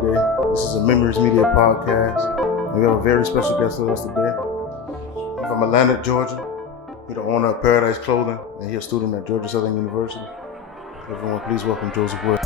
today. This is a Memoriies Media podcast. And we have a very special guest with us today. From Atlanta, Georgia. He's the owner of Paradise Clothing, and he's a student at Georgia Southern University. Everyone, please welcome Josef Webb.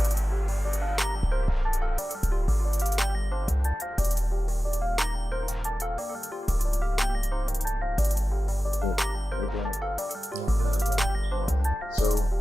So,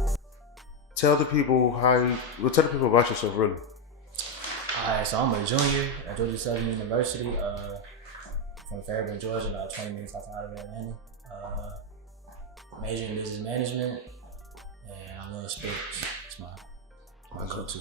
tell the people tell the people about yourself, really. Alright, so I'm a junior at Georgia Southern University, from Fairburn, Georgia, about 20 minutes outside of Atlanta. Major in business management, and I love sports. It's my go-to.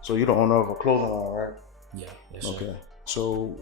So you're the owner of a clothing line, right? Yeah, yes sir. Okay. So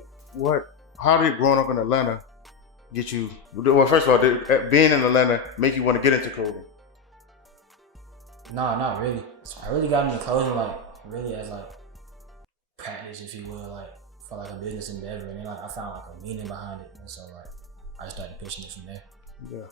how did growing up in Atlanta get you, well, first of all, did being in Atlanta make you want to get into clothing? No, not really. I really got into clothing really as practice, if you will, for a business endeavor, and then I found a meaning behind it, and so I started pushing it from there. Yeah.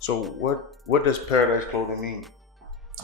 So what does Paradise Clothing mean?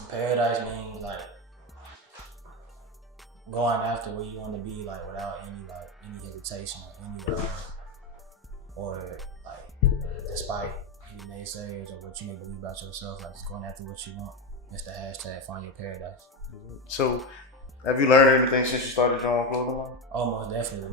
Paradise means going after where you want to be, without any hesitation or despite any naysayers or what you may believe about yourself, just going after what you want. That's the hashtag Find Your Paradise. So have you learned anything since you started your own clothing line? Oh, most definitely.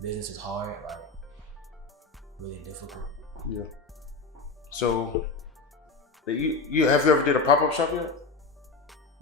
Business is hard, really difficult. Yeah. So you have you ever did a pop-up shop yet?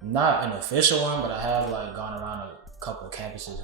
Not an official one, but I have gone around a couple of campuses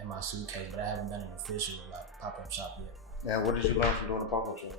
in my suitcase, but I haven't done an official pop-up shop yet. And what did you learn from doing a pop-up shop?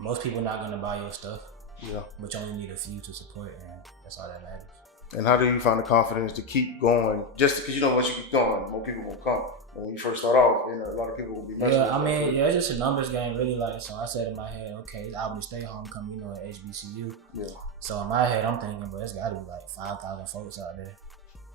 Most people not gonna buy your stuff. Yeah. But you only need a few to support, and that's all that matters. And how do you find the confidence to keep going? Just because once you keep going, more people will come. And when you first start off, a lot of people will be messing with it's just a numbers game, really. So I said in my head, okay, it's Albany State homecoming, at HBCU. Yeah. So in my head, I'm thinking, but it's got to be 5,000 folks out there,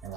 and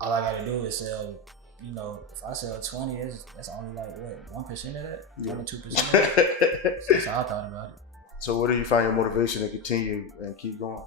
all I gotta do is sell. If I sell 20, that's only 1% of that, 1 or 2% of that. So that's how I thought about it. So where do you find your motivation to continue and keep going?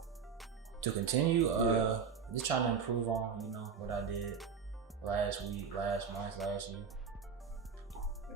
To continue, just trying to improve on, what I did last week, last month, last year.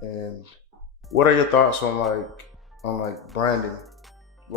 And what are your thoughts on branding?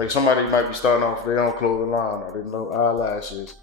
Somebody might be starting off their own clothing line, or they know eyelashes.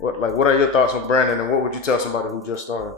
What are your thoughts on branding, and what would you tell somebody who just started?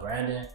Branding.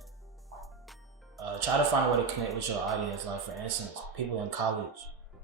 Try to find a way to connect with your audience. For instance, people in college,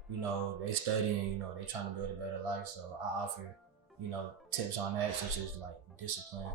they studying, they trying to build a better life. So I offer, tips on that, such as discipline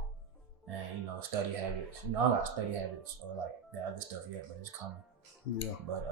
and, study habits. I don't got study habits or the other stuff yet, but it's coming. Yeah. But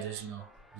just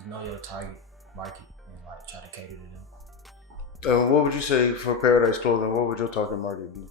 know your target market and try to cater to them. What would you say for Paradise Clothing? What would your target market be?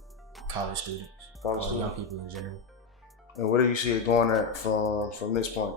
College students. Young people in general. And where do you see it going at from this point?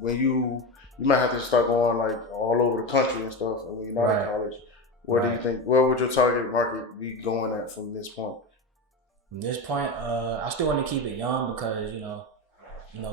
When you might have to start going all over the country and stuff, and when you're not in college, where do you think, where would your target market be going at from this point? From this point, I still want to keep it young because, the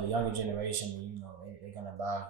younger generation, they're gonna buy,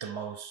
the most,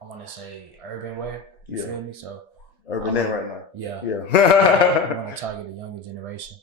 I want to say, urban wear. You feel me? So urban in right now. Yeah. I want to target the younger generation.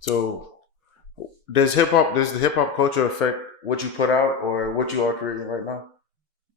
So does the hip hop culture affect what you put out or what you are creating right now?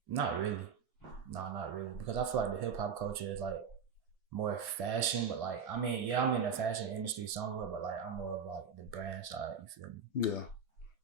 Not really. No, not really. Because I feel the hip hop culture is more fashion, but I'm in the fashion industry somewhat, but I'm more of the brand side, you feel me? Yeah.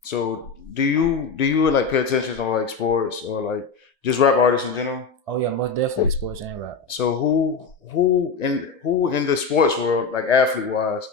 So do you pay attention to sports or just rap artists in general? Oh yeah, most definitely sports and rap. So who in the sports world, athlete wise,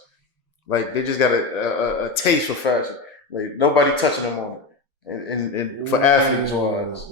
they just got a taste for fashion. Nobody touching them on it. And for athletes wise.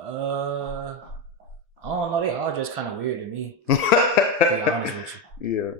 I don't know. They all just kind of weird to me. To be honest with you. Yeah.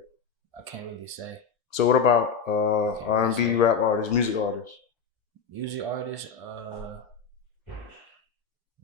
I can't really say. So what about R&B, rap artists, music artists? Music artists,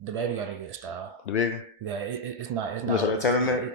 the baby got a good style. The baby? Yeah, it's not. Was it a tenor?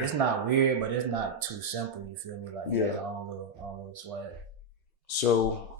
It's not weird, but it's not too simple. You feel me? He has own little swag. So,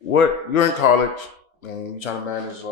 you're in college and you're trying to manage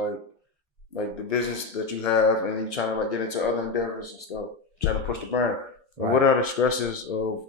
like the business that you have, and you trying to like get into other endeavors and stuff, trying to push the brand. Right. What are the stresses of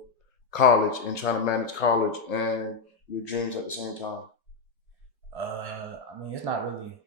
college and trying to manage college and your dreams at the same time? I mean, it's not really.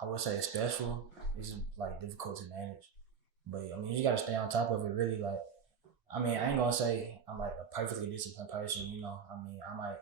I would say it's stressful. It's like difficult to manage, but I mean, you got to stay on top of it. Really, like, I mean, I ain't gonna say I'm like a perfectly disciplined person. You know, I mean, I might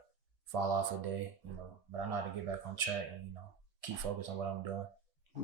fall off a day, you know, but I know how to get back on track and keep focused on what I'm doing.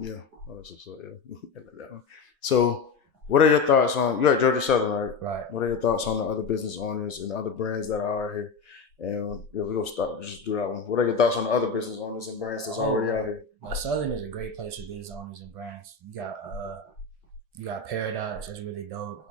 Yeah, that's what's up. Yeah. So, what are your thoughts on? You're at Georgia Southern, right? Right. What are your thoughts on the other business owners and other brands that are out here? And we're gonna start just do that one. What are your thoughts on the other business owners and brands that's already out here? Southern is a great place for business owners and brands. You got Paradox, that's really dope.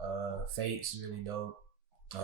Fate's really dope.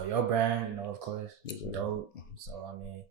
Your brand, of course, dope. So I mean,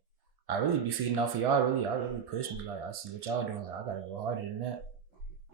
I really be feeding off of y'all. Y'all really push me. Like I see what y'all doing. Like I gotta go harder than that.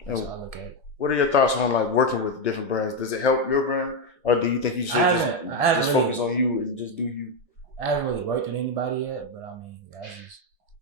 That's how I look at it. What are your thoughts on like working with different brands? Does it help your brand, or do you think you should just focus on you and just do you? I haven't really worked with anybody yet, but I mean,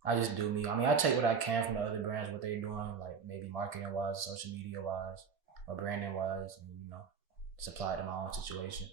I just do me. I mean, I take what I can from the other brands, what they're doing, like maybe marketing wise, social media wise, or branding wise, and just apply it to my own situation.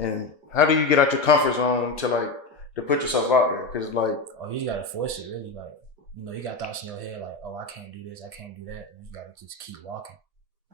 And how do you get out your comfort zone to put yourself out there? Because you just gotta force it, really. Like, you got thoughts in your head like, oh, I can't do this, I can't do that. You gotta just keep walking,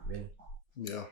really. Yeah.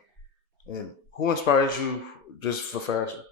And who inspires you just for fashion?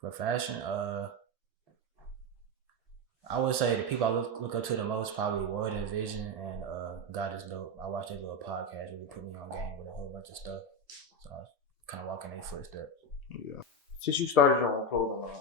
For fashion, I would say the people I look up to the most probably Word and Vision and God is Dope. I watched their little podcast, really put me on game with a whole bunch of stuff. So I was kind of walking their footsteps. Yeah. Since you started your own clothing line,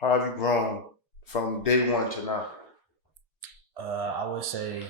how have you grown from day one to now? I would say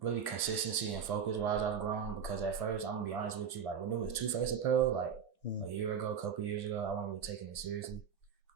really consistency and focus wise I've grown, because at first, I'm gonna be honest with you, like when it was Two-Face apparel, like a year ago, a couple years ago, I wasn't really taking it seriously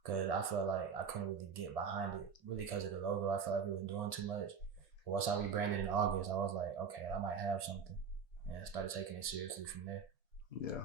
because I felt like I couldn't really get behind it, really because of the logo. I felt like it was doing too much. But once I rebranded in August, I was like, okay, I might have something, and I started taking it seriously from there. Yeah.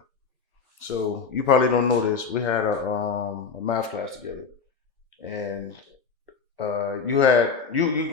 So you probably don't know this. We had a math class together, and you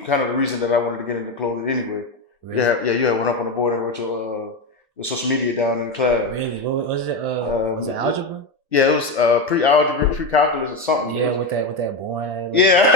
kind of the reason that I wanted to get into clothing anyway. Really? You had went up on the board and wrote your social media down in the class. Really? What was it? Was it algebra? Yeah, it was pre-algebra, pre-calculus, or something. Yeah, with that boring. Yeah.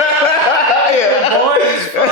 Yeah. Boring as fuck.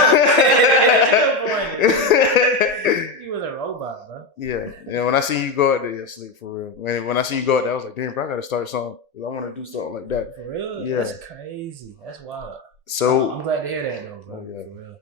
He was a robot, bro. Yeah. And when I seen you go out there, sleep for real. When I seen you go out there, I was like, damn, bro, I gotta start something. I want to do something like that. For real? Yeah. That's crazy. That's wild. So I'm glad to hear that though, bro. Yeah. For real.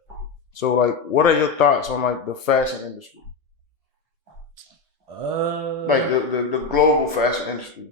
So what are your thoughts on the fashion industry? The global fashion industry.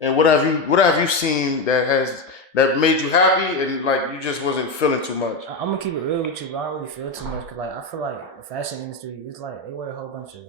And what have you seen that made you happy and you just wasn't feeling too much? I'm gonna keep it real with you, but I don't really feel too much because I feel like the fashion industry is they wear a whole bunch of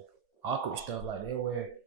awkward stuff. They'll wear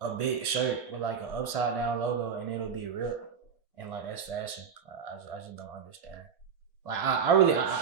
a big shirt with an upside down logo and it'll be ripped, and that's fashion. I just don't understand. I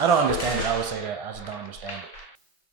don't understand it. I would say that I just don't understand it.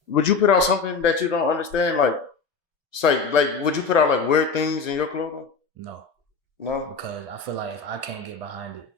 Would you put out something that you don't understand? Would you put out weird things in your clothing? No. No? Because I feel like if I can't get behind it,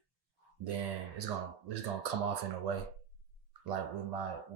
then it's gonna come off in a way.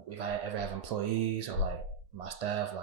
If I ever have employees or my staff,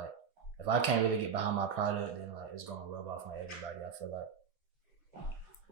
if I can't really get behind my product, then it's gonna rub off on everybody, I feel like.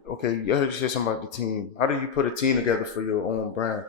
Okay, I heard you say something about the team. How do you put a team together for your own brand?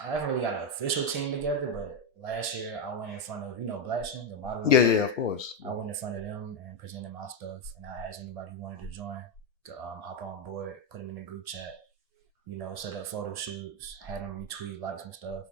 I haven't really got an official team together, but last year I went in front of Blackson, the model. Yeah, of course. I went in front of them and presented my stuff, and I asked anybody who wanted to join to hop on board, put them in the group chat, set up photo shoots, had them retweet, like some stuff,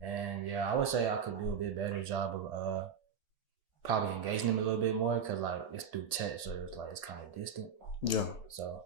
and yeah, I would say I could do a bit better job of probably engaging them a little bit more because it's through text, so it's kind of distant. Yeah. So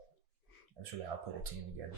that's really how I put a team together.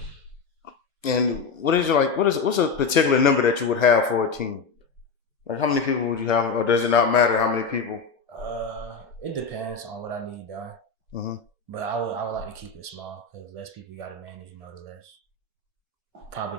And what's a particular number that you would have for a team? How many people would you have, or does it not matter how many people? It depends on what I need done. Mm-hmm. But I would like to keep it small because the less people you got to manage, the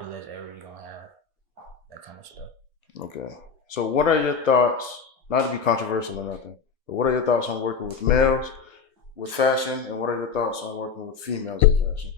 less error you're gonna have, that kind of stuff. Okay. So what are your thoughts? Not to be controversial or nothing, but what are your thoughts on working with males with fashion, and what are your thoughts on working with females in fashion?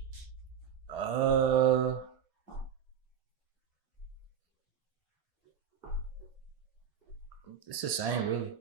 It's the same, really.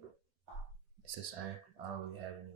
It's the same. I don't really have any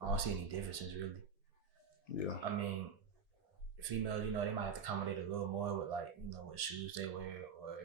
I don't see any differences really. Yeah. I mean, females, they might have to accommodate a little more with what shoes they wear or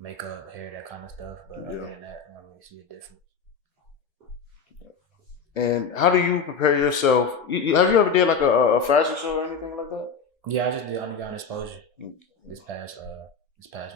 makeup, hair, that kind of stuff. But other than that, I don't really see a difference. And how do you prepare yourself? Have you ever did like a fashion show or anything like that? Yeah, I just did underground exposure this past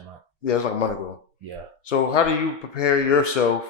month. Yeah, it's like a month ago. Yeah. So how do you prepare yourself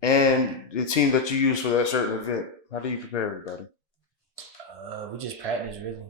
and the team that you use for that certain event? How do you prepare everybody? We just practice really.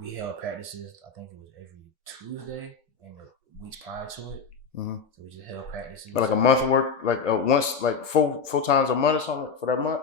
We held practices. I think it was every Tuesday and the weeks prior to it. Mm-hmm. So we just held practices. But like a month of work, like once, like four times a month or something for that month.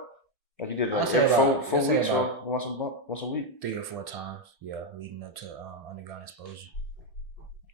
Like you did like every 4 weeks or once a week. 3 or 4 times, yeah, leading up to underground exposure.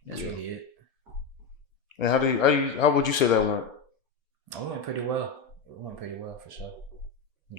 That's really it. And how would you say that went? It went pretty well. It went pretty well for sure.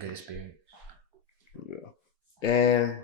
Good experience. Yeah. And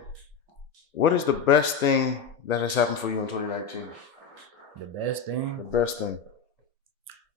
what is the best thing that has happened for you in 2019? The best thing? The best thing.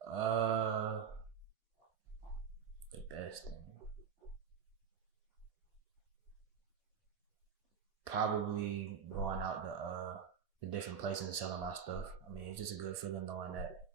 The best thing. Probably going out to different places and selling my stuff. I mean, it's just a good feeling knowing that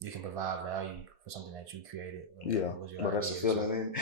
you can provide value for something that you created. But that's a feeling, ain't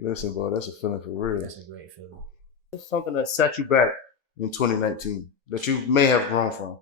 Listen, bro, that's a feeling for real. That's a great feeling. What's something that set you back in 2019 that you may have grown from?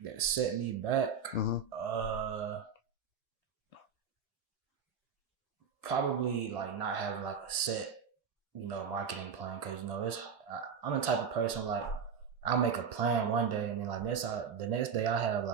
That set me back? Mm-hmm. Probably not having a set marketing plan, because I'm the type of person I'll make a plan one day and then the next day I have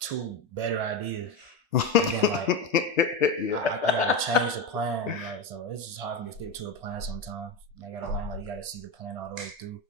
2 better ideas and then I gotta change the plan so it's just hard for me to stick to a plan sometimes. And I gotta learn you gotta see the plan all the way through,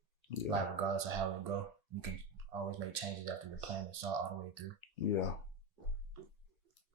regardless of how it go. You can always make changes after the plan is all the way through. Yeah.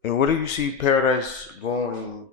And where do you see Paradise going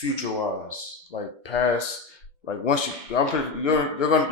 future wise, past, once you're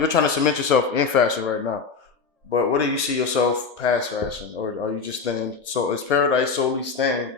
trying to cement yourself in fashion right now, but where do you see yourself past fashion, or are you just staying? So is Paradise solely staying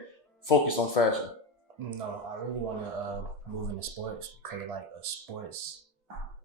focused on fashion? No, I really want to move into sports, create a sports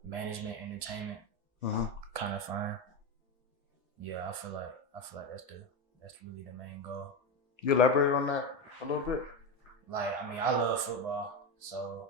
management entertainment kind of firm. Yeah, I feel like that's really the main goal. You elaborate on that a little bit? I love football. So,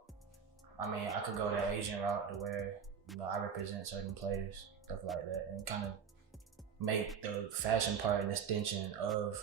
I could go the Asian route to where, I represent certain players, stuff like that, and kind of make the fashion part an extension of,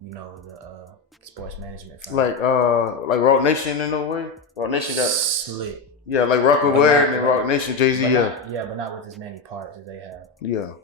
the sports management. Like Rock Nation in a way? Rock Nation got slick. Yeah, like Rock Webb and Rock Nation, Jay-Z, but not with as many parts as they have. Yeah.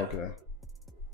Okay.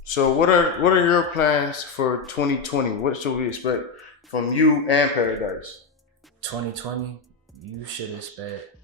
So what are your plans for 2020? What should we expect from you and Paradise? 2020, you should expect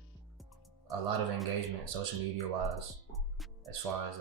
a lot of engagement social media wise, as far as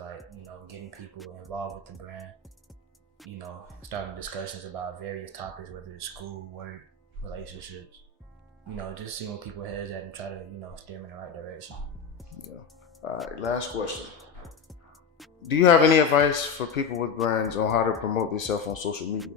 getting people involved with the brand, starting discussions about various topics, whether it's school, work, relationships, just seeing where people heads at and try to steer them in the right direction. All right, last question. Do you have any advice for people with brands on how to promote themselves on social media?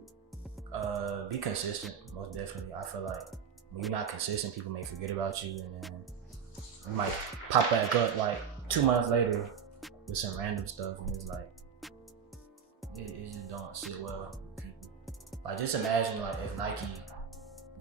Be consistent, most definitely. I feel like when you're not consistent, people may forget about you, and then you might pop back up 2 months later with some random stuff, and it's it just don't sit well with people. Just imagine if Nike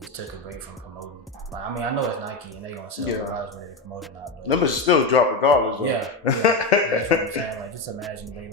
just took a break from promoting. I know it's Nike and they gonna sell regardless whether they promote or not. But numbers still drop regardless. Though. Yeah, that's what I'm saying. Just imagine they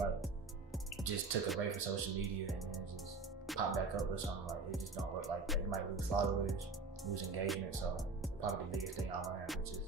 just took a break from social media and then just pop back up with something. It just don't work like that. You might lose followers, lose engagement. So probably the biggest thing I learned, which is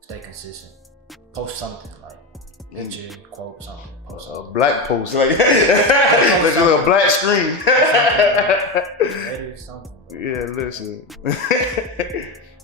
stay consistent. Post something picture, quote, something. Post something. A black post, like a black screen. Something. Yeah, listen.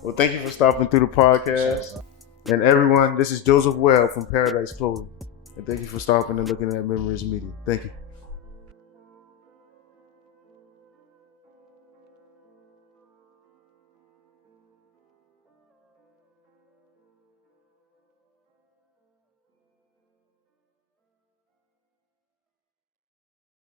Well, thank you for stopping through the podcast. And everyone, this is Josef Webb from Paradise Clothing. And thank you for stopping and looking at Memoriiies Media. Thank you.